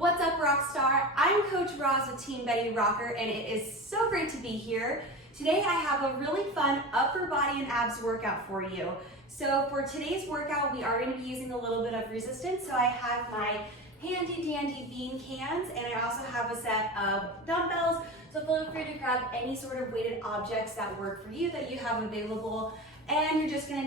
What's up, Rockstar? I'm Coach Roz with Team Betty Rocker, and it is so great to be here. Today I have a really fun upper body and abs workout for you. So for today's workout, we are going to be using a little bit of resistance. So I have my handy dandy bean cans, and I also have a set of dumbbells. So feel free to grab any sort of weighted objects that work for you that you have available, and you're just going to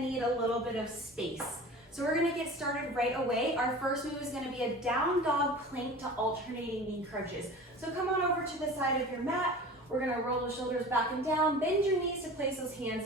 need a little bit of space. So we're gonna get started right away. Our first move is gonna be a down dog plank to alternating knee crunches. So come on over to the side of your mat. We're gonna roll the shoulders back and down, bend your knees to place those hands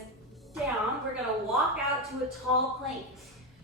down. We're gonna walk out to a tall plank.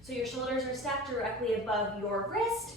So your shoulders are stacked directly above your wrist.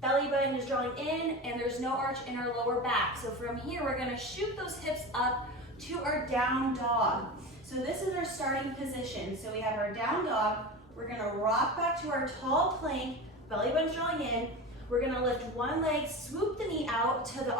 Belly button is drawing in, and there's no arch in our lower back. So from here, we're gonna shoot those hips up to our down dog. So this is our starting position. So we have our down dog. We're gonna rock back to our tall plank, belly button drawing in. We're gonna lift one leg, swoop the knee out to the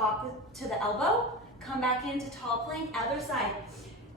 elbow, come back into tall plank, other side.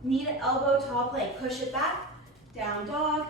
Knee to elbow, tall plank, push it back, down dog,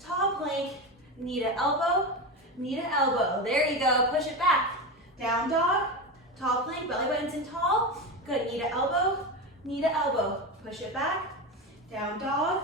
tall plank, knee to elbow, knee to elbow. There you go, push it back. Down dog, tall plank, belly button's in tall. Good, knee to elbow, push it back, down dog.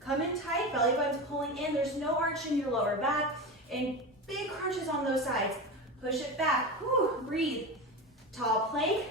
Come in tight, belly button's pulling in. There's no arch in your lower back. And big crunches on those sides. Push it back. Whew, breathe. Tall plank,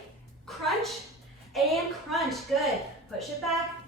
crunch, and crunch. Good. Push it back.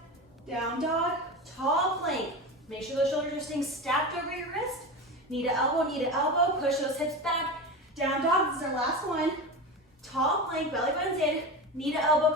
Down dog, tall plank. Make sure those shoulders are staying stacked over your wrist. Knee to elbow. Push those hips back. Down dog, this is our last one. Tall plank, belly button's in. Knee to elbow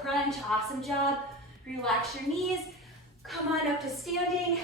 crunch. Awesome job. Relax your knees. Come on up to standing.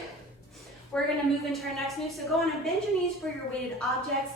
We're gonna move into our next move. So go on and bend your knees for your weighted objects.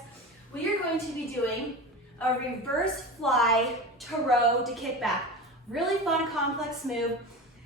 We are going to be doing a reverse fly to row to kickback. Really fun, complex move.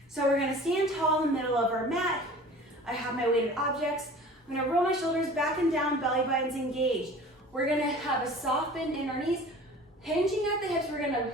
So we're gonna stand tall in the middle of our mat. I have my weighted objects. I'm gonna roll my shoulders back and down, belly button's engaged. We're gonna have a soft bend in our knees. Hinging at the hips, we're gonna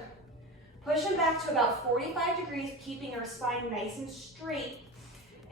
push them back to about 45 degrees, keeping our spine nice and straight.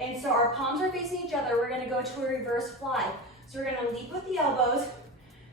And so our palms are facing each other. We're gonna go to a reverse fly. So we're gonna leap with the elbows,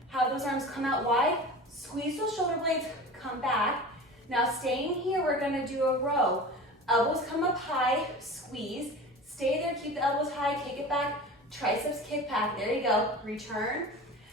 have those arms come out wide, squeeze those shoulder blades, come back. Now staying here, we're gonna do a row. Elbows come up high, squeeze. Stay there, keep the elbows high, kick it back, triceps kick back. There you go, return.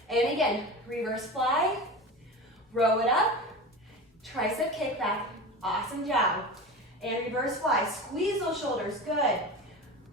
And again, reverse fly, row it up, tricep kick back. Awesome job. And reverse fly, squeeze those shoulders, good.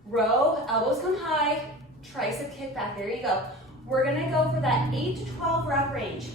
Row, elbows come high, tricep kick back, there you go. We're gonna go for that 8 to 12 rep range.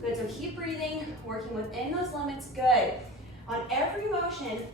Good, so keep breathing, working within those limits, good. On every motion,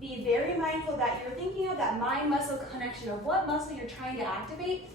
be very mindful that you're thinking of that mind-muscle connection of what muscle you're trying to activate,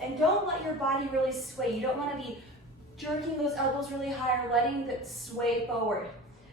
and don't let your body really sway. You don't wanna be jerking those elbows really high or letting it sway forward.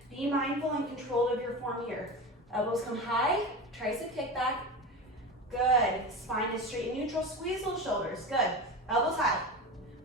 Be mindful and controlled of your form here. Elbows come high, tricep kick back. Good. Spine is straight and neutral. Squeeze those shoulders. Good. Elbows high.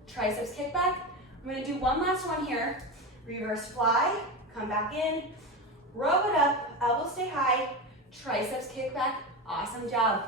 Triceps kick back. I'm going to do one last one here. Reverse fly. Come back in. Row it up. Elbows stay high. Triceps kick back. Awesome job.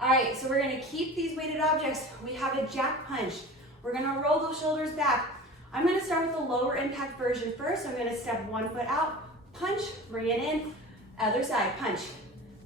All right, so we're going to keep these weighted objects. We have a jack punch. We're going to roll those shoulders back. I'm going to start with the lower impact version first. So I'm going to step one foot out. Punch. Bring it in. Other side. Punch.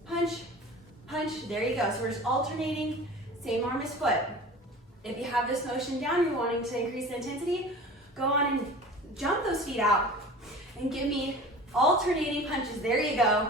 Punch. Punch, there you go. So we're just alternating, same arm as foot. If you have this motion down, you're wanting to increase the intensity, go on and jump those feet out and give me alternating punches. There you go.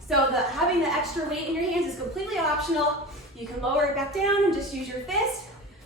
So having the extra weight in your hands is completely optional. You can lower it back down and just use your fist.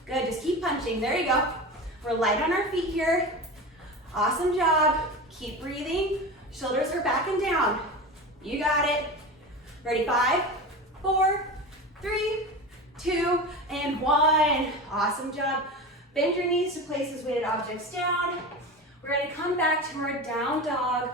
Good, just keep punching. There you go. We're light on our feet here. Awesome job. Keep breathing. Shoulders are back and down. You got it. Ready, 5, 4, 3, 2, and 1. Awesome job. Bend your knees to place those weighted objects down. We're going to come back to our down dog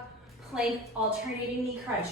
plank alternating knee crunch.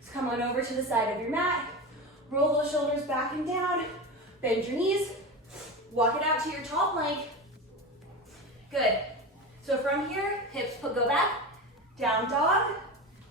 So come on over to the side of your mat. Roll those shoulders back and down. Bend your knees. Walk it out to your tall plank. Good. So from here, hips go back. Down dog.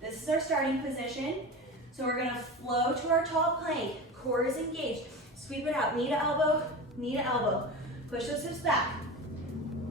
This is our starting position. So we're gonna flow to our tall plank. Core is engaged. Sweep it out, knee to elbow, knee to elbow. Push those hips back.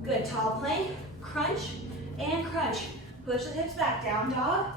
Good, tall plank, crunch, crunch. Push the hips back, down dog.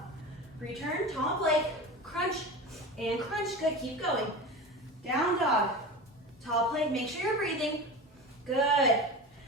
Return, tall plank, crunch, and crunch. Good, keep going. Down dog, tall plank, make sure you're breathing. Good.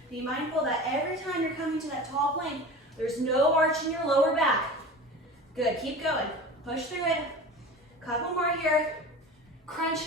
Be mindful that every time you're coming to that tall plank, there's no arch in your lower back. Good, keep going. Push through it. Couple more here. Crunch,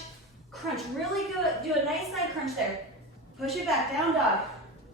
crunch, really good. Do a nice side crunch there. Push it back, down dog.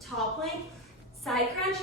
Tall plank, side crunch,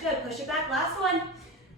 good. Push it back, last one.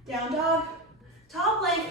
Down dog, tall plank,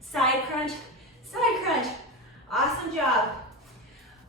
side crunch, side crunch. Awesome job.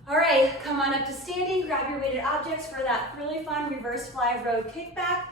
All right, come on up to standing. Grab your weighted objects for that really fun reverse fly road kickback.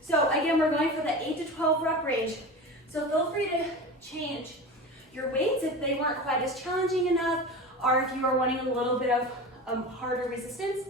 So again, we're going for the 8 to 12 rep range. So feel free to change your weights if they weren't quite as challenging enough, or if you are wanting a little bit of harder resistance,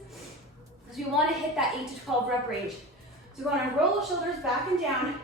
because we want to hit that 8 to 12 rep range. So we want to roll the shoulders back and down,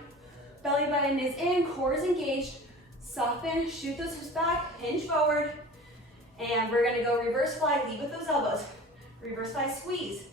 belly button is in, core is engaged, soften, shoot those hips back, hinge forward, and we're going to go reverse fly, lead with those elbows. Reverse fly, squeeze,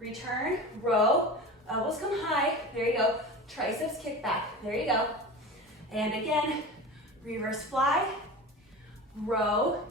return, row, elbows come high, there you go, triceps kick back, there you go. And again, reverse fly, row,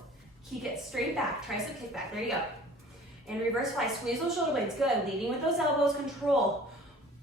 keep it straight back, tricep kick back, there you go. And reverse fly, squeeze those shoulder blades, good. Leading with those elbows, control,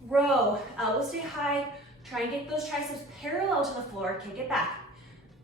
row, elbows stay high, try and get those triceps parallel to the floor, kick it back.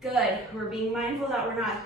Good, we're being mindful that we're not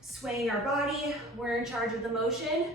swaying our body, we're in charge of the motion.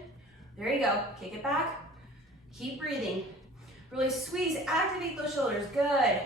There you go, kick it back, keep breathing. Really squeeze, activate those shoulders, good.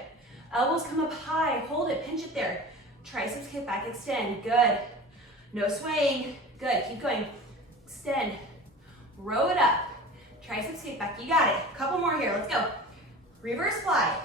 Elbows come up high, hold it, pinch it there. Triceps kick back, extend, good. No swaying, good, keep going. Extend, row it up. Triceps kick back, you got it. Couple more here, let's go. Reverse fly,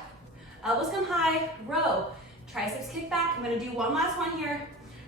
elbows come high, row. Triceps kick back, I'm gonna do one last one here.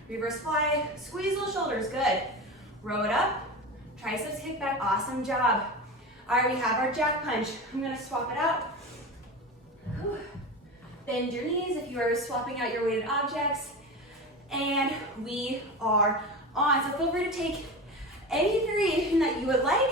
Reverse fly, squeeze those shoulders, good. Row it up, triceps kick back, awesome job. All right, we have our jack punch. I'm gonna swap it out. Whew. Bend your knees if you are swapping out your weighted objects. And we are on. So feel free to take any variation that you would like.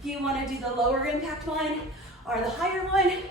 If you want to do the lower impact one or the higher one,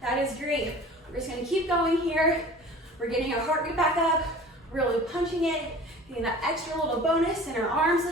that is great. We're just gonna keep going here. We're getting our heart rate back up, really punching it, getting that extra little bonus in our arms.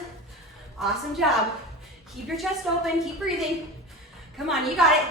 Awesome job. Keep your chest open, keep breathing. Come on, you got it.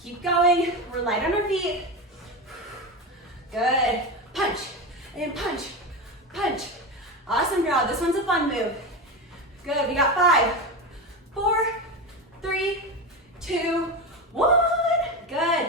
Keep going, we're light on our feet. Good, punch, and punch, punch. Awesome job, this one's a fun move. Good, we got 5, 4, 3, 2, 1. Good.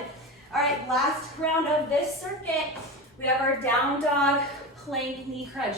All right, last round of this circuit. We have our down dog plank knee crunch.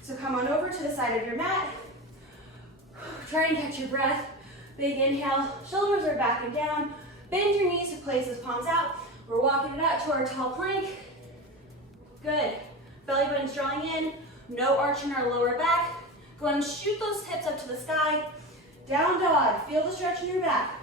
So come on over to the side of your mat. Try and catch your breath. Big inhale, shoulders are back and down. Bend your knees to place those palms out. We're walking it out to our tall plank. Good. Belly button's drawing in. No arch in our lower back. Go ahead and shoot those hips up to the sky. Down dog. Feel the stretch in your back.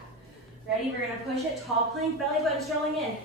Ready? We're going to push it. Tall plank. Belly button's drawing in.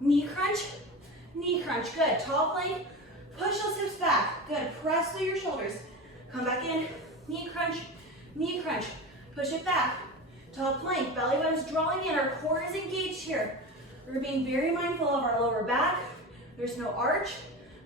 Knee crunch. Knee crunch. Good. Tall plank. Push those hips back. Good. Press through your shoulders. Come back in. Knee crunch. Knee crunch. Push it back. Tall plank. Belly button's drawing in. Our core is engaged here. We're being very mindful of our lower back. There's no arch.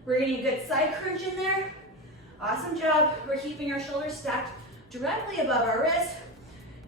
We're getting a good side crunch in there. Awesome job. We're keeping our shoulders stacked directly above our wrist.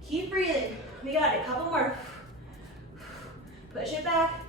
Keep breathing. We got it. Couple more. Push it back.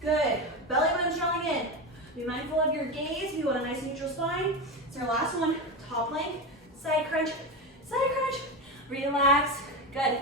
Good. Belly button's drawing in. Be mindful of your gaze. We want a nice neutral spine. It's our last one. Tall plank. Side crunch. Side crunch. Relax. Good.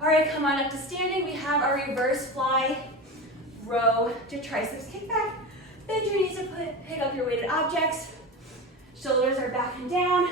All right, come on up to standing. We have our reverse fly row to triceps kick back. Bend your knees to pick up your weighted objects. Shoulders are back and down.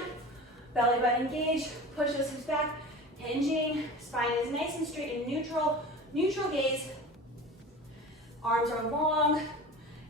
Belly button engaged. Push those hips back. Hinging. Spine is nice and straight and neutral. Neutral gaze. Arms are long.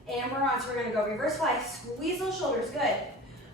And we're on. So we're going to go reverse fly. Squeeze those shoulders. Good.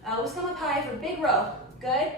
Elbows come up high for big row. Good.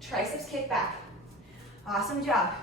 Triceps kick back. Awesome job.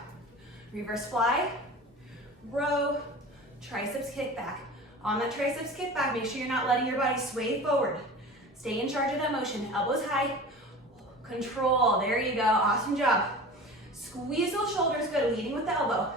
Reverse fly. Row. Triceps kick back. On the triceps kick back, make sure you're not letting your body sway forward. Stay in charge of that motion. Elbows high. Control. There you go. Awesome job. Squeeze those shoulders. Good. Leading with the elbow.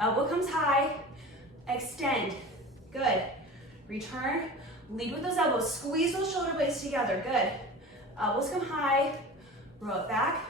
Elbow comes high. Extend. Good. return, lead with those elbows, squeeze those shoulder blades together, good. Elbows come high, roll it back,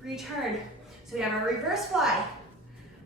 return. So we have our reverse fly,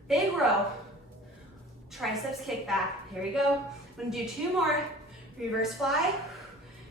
big row, triceps kick back. Here we go. I'm gonna do 2 more. Reverse fly,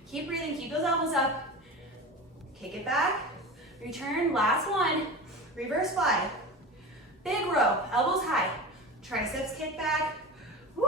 keep breathing, keep those elbows up, kick it back, return, last one, reverse fly, big row, elbows high, triceps kick back, woo,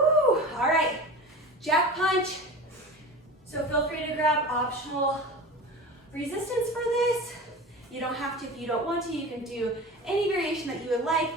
all right, jack punch. So feel free to grab optional resistance for this. You don't have to if you don't want to. You can do any variation that you would like,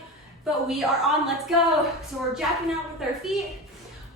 but we are on, let's go. So we're jacking out with our feet,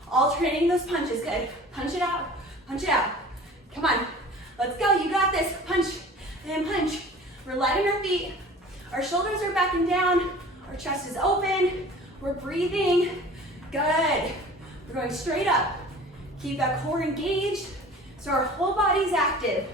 alternating those punches, good. Punch it out, punch it out. Come on, let's go, you got this. Punch and punch. We're letting our feet, our shoulders are backing down, our chest is open, we're breathing, good. We're going straight up. Keep that core engaged so our whole body's active.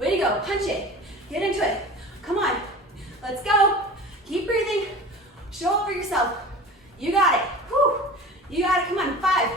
Way to go, punch it, get into it. Come on, let's go. Keep breathing, show up for yourself. You got it, whew. You got it, come on, 5,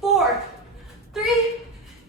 4, 3,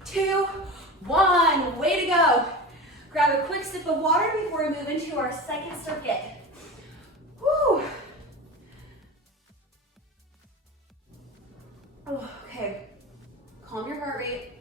2, 1. Way to go. Grab a quick sip of water before we move into our second circuit. Whew. Oh, okay, calm your heart rate,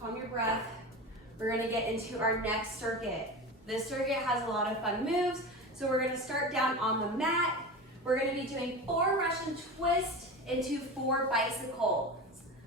calm your breath. We're gonna get into our next circuit. This circuit has a lot of fun moves. So we're gonna start down on the mat. We're gonna be doing 4 Russian twists into 4 bicycles.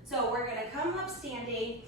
So we're gonna come up standing.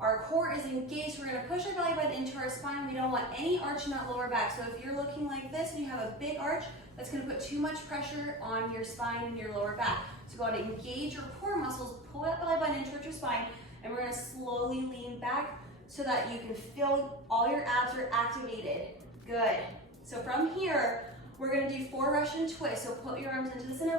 Our core is engaged. We're gonna push our belly button into our spine. We don't want any arch in that lower back. So if you're looking like this and you have a big arch, that's gonna put too much pressure on your spine and your lower back. So go ahead and engage your core muscles, pull that belly button in towards your spine, and we're gonna slowly lean back so that you can feel all your abs are activated. Good. So from here, we're gonna do 4 Russian twists. So put your arms into the center.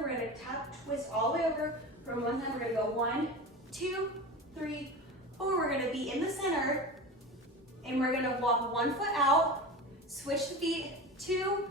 We're gonna tap, twist all the way over. From one side, we're gonna go 1, 2, 3, 4. We're gonna be in the center, and we're gonna walk 1 foot out, switch the feet, 2,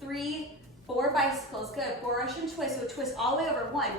3, 4 bicycles. Good, 4 Russian twists. So twist all the way over. 1,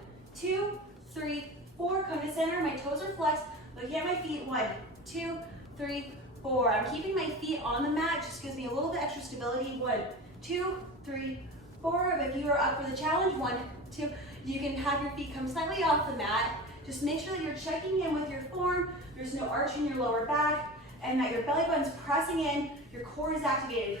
2, 3, 4. Come to center, my toes are flexed. Looking at my feet, 1, 2, 3, 4. I'm keeping my feet on the mat, just gives me a little bit extra stability. 1, 2, 3, 4. If you are up for the challenge, 1, 2. You can have your feet come slightly off the mat. Just make sure that you're checking in with your form. There's no arch in your lower back, and that your belly button's pressing in. Your core is activated.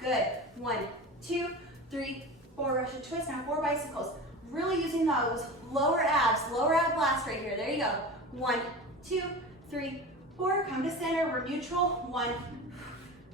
Good. 1, 2, 3, 4 Russian twists. Now 4 bicycles. Really using those lower abs, lower ab blast right here. There you go. 1, 2, 3, 4. Come to center. We're neutral. 1,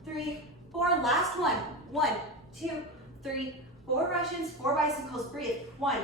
3, 4. Last one. 1, 2, 3, 4 Russians, 4 bicycles. Breathe. 1,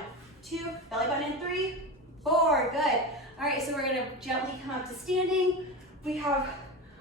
2. Belly button in. 3, 4. Good. All right, so we're gonna gently come up to standing. We have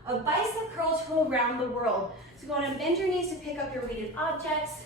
a bicep curl to around the world. So go ahead and bend your knees to pick up your weighted objects.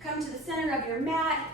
Come to the center of your mat.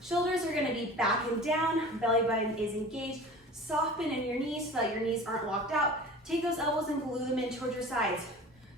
Shoulders are gonna be back and down. Belly button is engaged. Soft bend in your knees so that your knees aren't locked out. Take those elbows and glue them in towards your sides.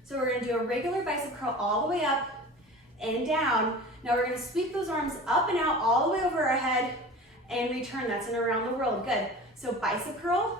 So we're gonna do a regular bicep curl all the way up and down. Now we're gonna sweep those arms up and out all the way over our head and return. That's in around the world. Good. So bicep curl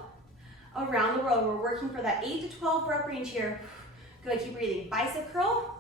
around the world. We're working for that 8 to 12 rep range here. Good. Keep breathing. Bicep curl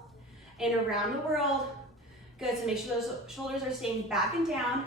and around the world. Good. So make sure those shoulders are staying back and down,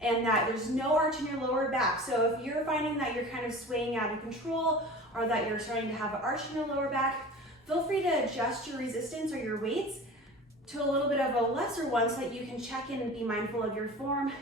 and that there's no arch in your lower back. So if you're finding that you're kind of swaying out of control, or that you're starting to have an arch in your lower back, feel free to adjust your resistance or your weights to a little bit of a lesser one so that you can check in and be mindful of your form.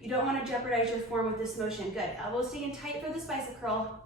You don't want to jeopardize your form with this motion. Good. Elbows staying tight for this bicep curl.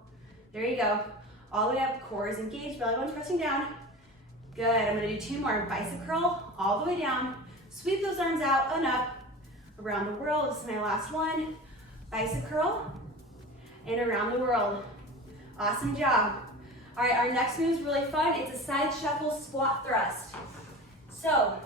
There you go. All the way up, core is engaged, belly button's pressing down. Good. I'm going to do 2 more. Bicep curl all the way down. Sweep those arms out and up. Around the world. This is my last one. Bicep curl and around the world. Awesome job. All right, our next move is really fun. It's a side shuffle squat thrust. So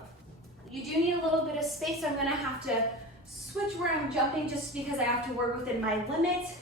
you do need a little bit of space. So I'm going to have to switch where I'm jumping just because I have to work within my limits.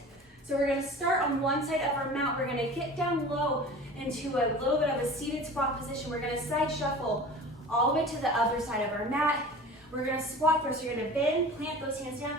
So we're going to start on one side of our mat. We're going to get down low into a little bit of a seated squat position. We're going to side shuffle all the way to the other side of our mat. We're going to squat first. You're going to bend, plant those hands down,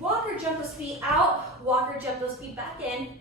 walk or jump those feet out, walk or jump those feet back in.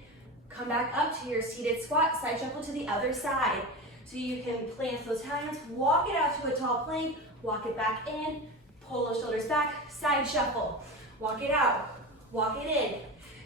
Come back up to your seated squat, side shuffle to the other side. So you can plant those hands, walk it out to a tall plank, walk it back in, pull those shoulders back, side shuffle. Walk it out, walk it in,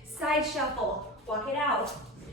side shuffle, walk it out,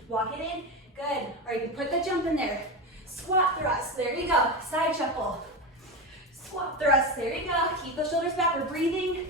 walk it in. Good. Or you can put the jump in there. Squat thrust, there you go. Side shuffle. Squat thrust, there you go. Keep those shoulders back, we're breathing.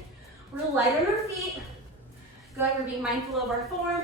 We're light on our feet. Good, we're being mindful of our form.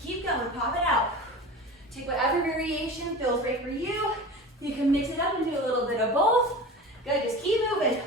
Keep going, pop it out. Take whatever variation feels right for you. You can mix it up and do a little bit of both. Good, just keep moving.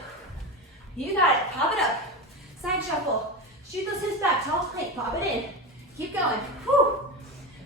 You got it, pop it up. Side shuffle. Shoot those hips back, tall plank, pop it in. Keep going, whew.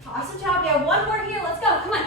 Awesome job, we have one more here, let's go, come on.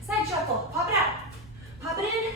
Side shuffle, pop it out. Pop it in,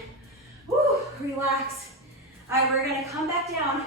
whew, relax. All right, we're gonna come back down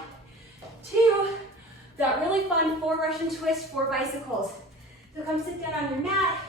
to that really fun 4 Russian twist, 4 bicycles. So come sit down on your mat.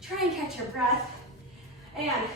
Try and catch your breath. And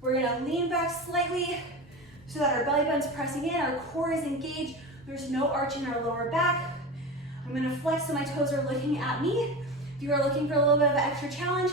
we're gonna lean back slightly so that our belly button's pressing in, our core is engaged, there's no arch in our lower back. I'm gonna flex so my toes are looking at me. If you are looking for a little bit of an extra challenge,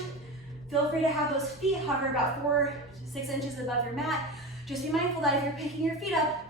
feel free to have those feet hover about 4 to 6 inches above your mat. Just be mindful that if you're picking your feet up,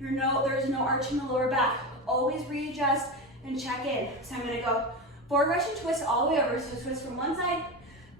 there's no arch in the lower back. Always readjust and check in. So I'm gonna go 4 Russian twists all the way over. So twist from one side,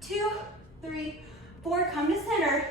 2, 3, 4, come to center.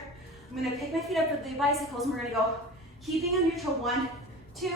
I'm gonna pick my feet up with the bicycles and we're gonna go keeping a neutral. 1, 2,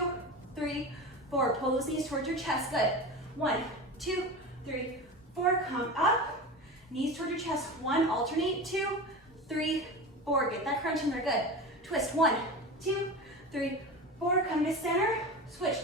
3, 4. Pull those knees towards your chest, good. 1, 2, 3, 4, come up. Knees towards your chest, 1, alternate, 2, 3, 4. Get that crunch in there, good. Twist, 1, 2, 3, 4, come to center, switch.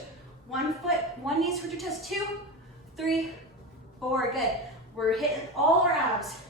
1 foot, 1 knee towards your chest, 2, 3, 4, good. We're hitting all our abs.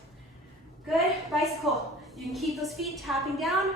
Good, bicycle. You can keep those feet tapping down.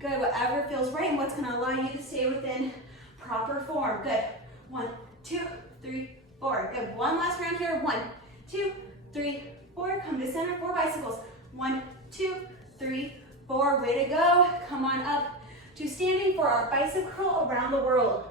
Good, whatever feels right and what's gonna allow you to stay within proper form. Good, 1, 2, 3, 4. Good, one last round here. 1, 2, 3, 4. Come to center, 4 bicycles. 1, 2, 3, 4. Way to go. Come on up to standing for our bicep curl around the world.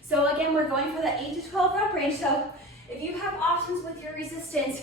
So again, we're going for the 8 to 12 rep range. So if you have options with your resistance,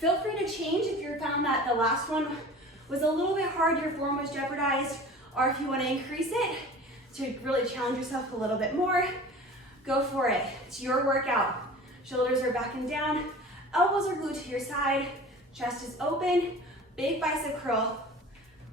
feel free to change if you found that the last one was a little bit hard, your form was jeopardized, or if you want to increase it to really challenge yourself a little bit more, go for it. It's your workout. Shoulders are back and down, elbows are glued to your side, chest is open, big bicep curl,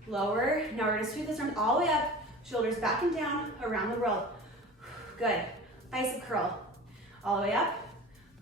lower. Now we're going to sweep this arm all the way up, shoulders back and down, around the world. Good. Bicep curl, all the way up,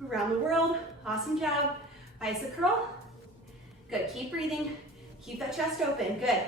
around the world. Awesome job. Bicep curl. Good. Keep breathing. Keep that chest open. Good.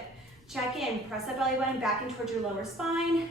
Check in. Press that belly button back in towards your lower spine.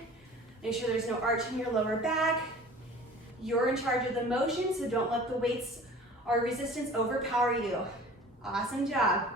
Make sure there's no arch in your lower back. You're in charge of the motion, so don't let the weights or resistance overpower you. Awesome job.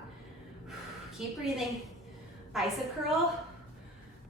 Keep breathing. Bicep curl.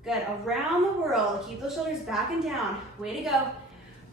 Good. Around the world. Keep those shoulders back and down. Way to go.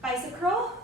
Bicep curl.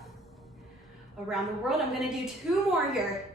Around the world. I'm going to do 2 more here.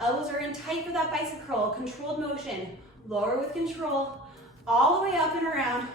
Elbows are in tight for that bicep curl. Controlled motion. Lower with control. All the way up and around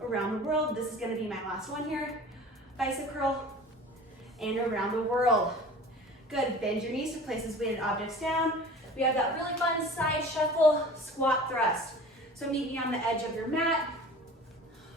the world. This is going to be my last one here. Bicep curl. And around the world. Good. Bend your knees to place those weighted objects down. We have that really fun side shuffle squat thrust. So meet me on the edge of your mat.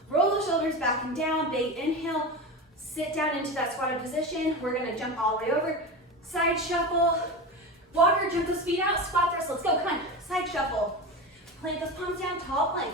Roll the shoulders back and down. Big inhale. Sit down into that squatted position. We're going to jump all the way over. Side shuffle. Walk or jump those feet out. Squat thrust. Let's go. Come on. Side shuffle. Plant those palms down. Tall plank.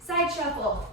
Side shuffle.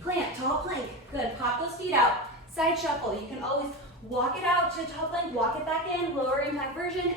Plant. Tall plank. Good. Pop those feet out. Side shuffle. You can always walk it out to tall plank. Walk it back in. Lower impact version.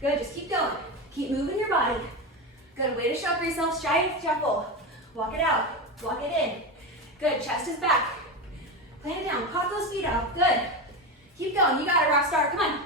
Good. Just keep going. Keep moving your body. Good. Way to shock yourself. Side shuffle. Walk it out. Walk it in. Good. Chest is back. Plant it down. Pop those feet out. Good. Keep going. You got it, rock star. Come on.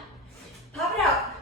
Pop it out.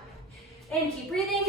And keep breathing.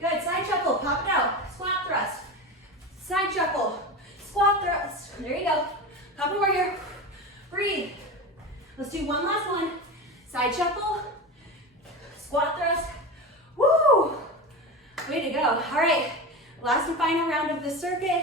Good. Side shuffle. Pop it out. Squat thrust. Side shuffle. Squat thrust. There you go. Couple more here. Breathe. Let's do one last one. Side shuffle. Squat thrust. Woo! Way to go. All right. Last and final round of the circuit.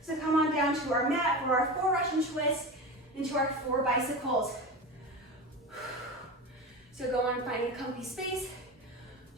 So come on down to our mat for our 4 Russian twists into our 4 bicycles. So go on, find a comfy space.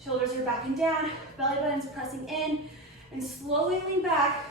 Shoulders are back and down, belly button's pressing in, and slowly lean back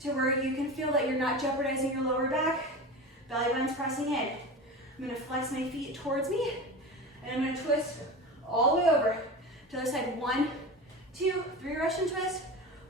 to where you can feel that you're not jeopardizing your lower back. Belly button's pressing in. I'm gonna flex my feet towards me, and I'm gonna twist all the way over to the other side. 1, 2, 3 Russian twist,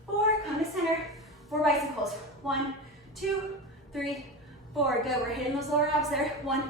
4, come to center, 4 bicycles. 1, 2, 3, 4. Good, we're hitting those lower abs there. 1,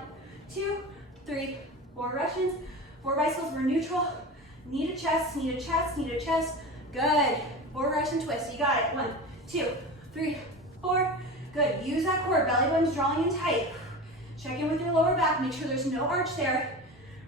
2, 3, 4 Russians, 4 bicycles, we're neutral. Knee to chest, knee to chest, knee to chest. Good, 4 Russian twists, you got it. 1, 2, 3, 4. Good, use that core, belly button's drawing in tight. Check in with your lower back, make sure there's no arch there.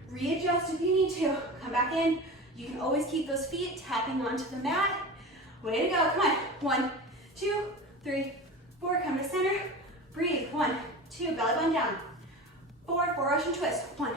Readjust if you need to, come back in. You can always keep those feet tapping onto the mat. Way to go, come on. 1, 2, 3, 4, come to center. Breathe, 1, 2, belly button down. 4 Russian twist. 1,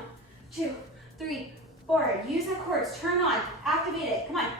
2, 3, 4. Use that core, turn on, activate it, come on.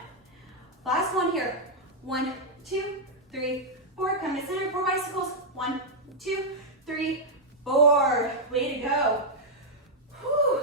Last one here. 1, 2, 3, 4, come to center, 4 bicycles. 1, 2, 3, 4. Way to go. Whew.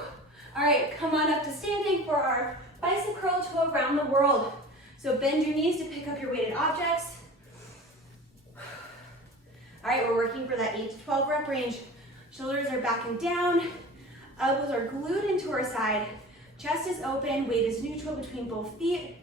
All right, come on up to standing for our bicep curl to around the world. So bend your knees to pick up your weighted objects. All right, we're working for that 8 to 12 rep range. Shoulders are back and down. Elbows are glued into our side. Chest is open, weight is neutral between both feet.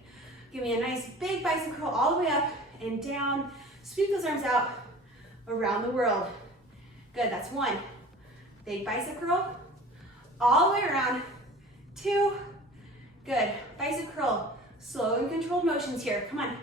Give me a nice big bicep curl all the way up and down. Sweep those arms out around the world. Good, that's 1. Big bicep curl, all the way around. 2, good. Bicep curl, slow and controlled motions here, come on.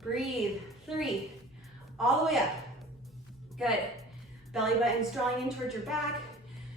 Breathe, 3, all the way up. Good. Belly button's drawing in towards your back.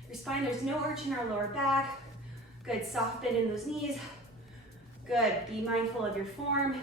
Your spine, there's no arch in our lower back. Good, soft bend in those knees. Good, be mindful of your form.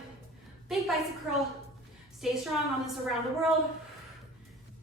Big bicep curl. Stay strong on this around the world.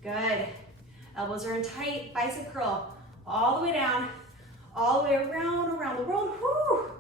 Good. Elbows are in tight, bicep curl. All the way down, all the way around the world. Woo!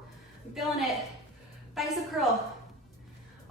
I'm feeling it. Bicep curl.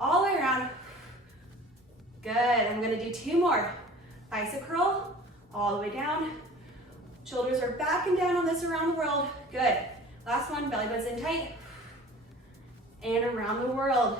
All the way around. Good, I'm gonna do 2 more. Bicep curl, all the way down. Shoulders are back and down on this around the world. Good. Last one, belly button's in tight. And around the world.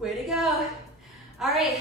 Way to go. All right,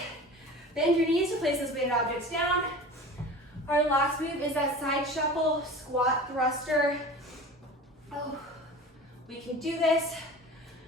bend your knees to place those weighted objects down. Our last move is that side shuffle, squat thruster. Oh, we can do this.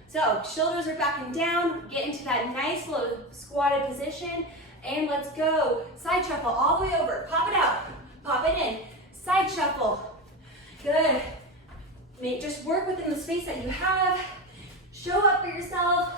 So shoulders are back and down. Get into that nice low squatted position. And let's go. Side shuffle all the way over. Pop it out. Pop it in. Side shuffle. Good. Just work within the space that you have. Show up for yourself.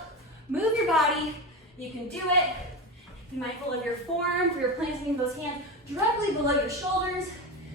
Move your body. You can do it. Be mindful of your form. For your planting those hands directly below your shoulders.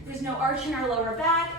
There's no arch in our lower back.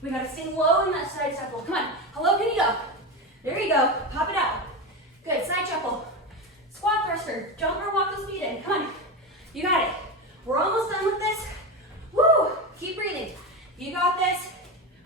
We gotta stay low in that side shuffle. Come on. Hello, can you go? There you go. Pop it out. Good. Side shuffle. Squat thruster. Jump or walk those feet in. Come on. You got it. We're almost done with this. Woo! Keep breathing. You got this.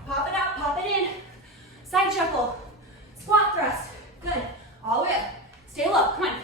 Pop it out. Pop it in. Side shuffle. Squat thrust. Good. All the way up. Stay low. Come on.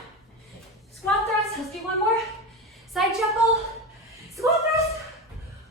Squat thrust. Let's do 1 more. Side shuffle. Squat thrust.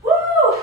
Woo!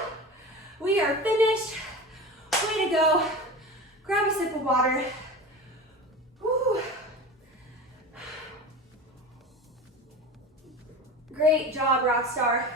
We are finished. Way to go. Grab a sip of water. Woo! Great job, rock star.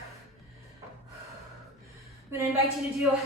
I'm gonna invite you to do a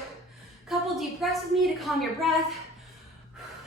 couple deep breaths with me to calm your breath.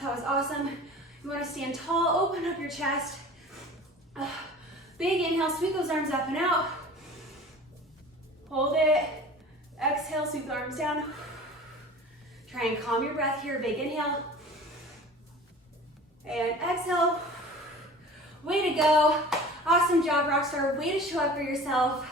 That was awesome. You wanna stand tall, open up your chest. Big inhale, sweep those arms up and out. Hold it. Exhale, sweep the arms down. Try and calm your breath here. Big inhale. And exhale. Way to go. Awesome job, Rockstar. Way to show up for yourself.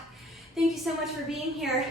Thank you so much for being here.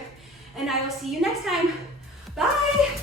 And I will see you next time. Bye.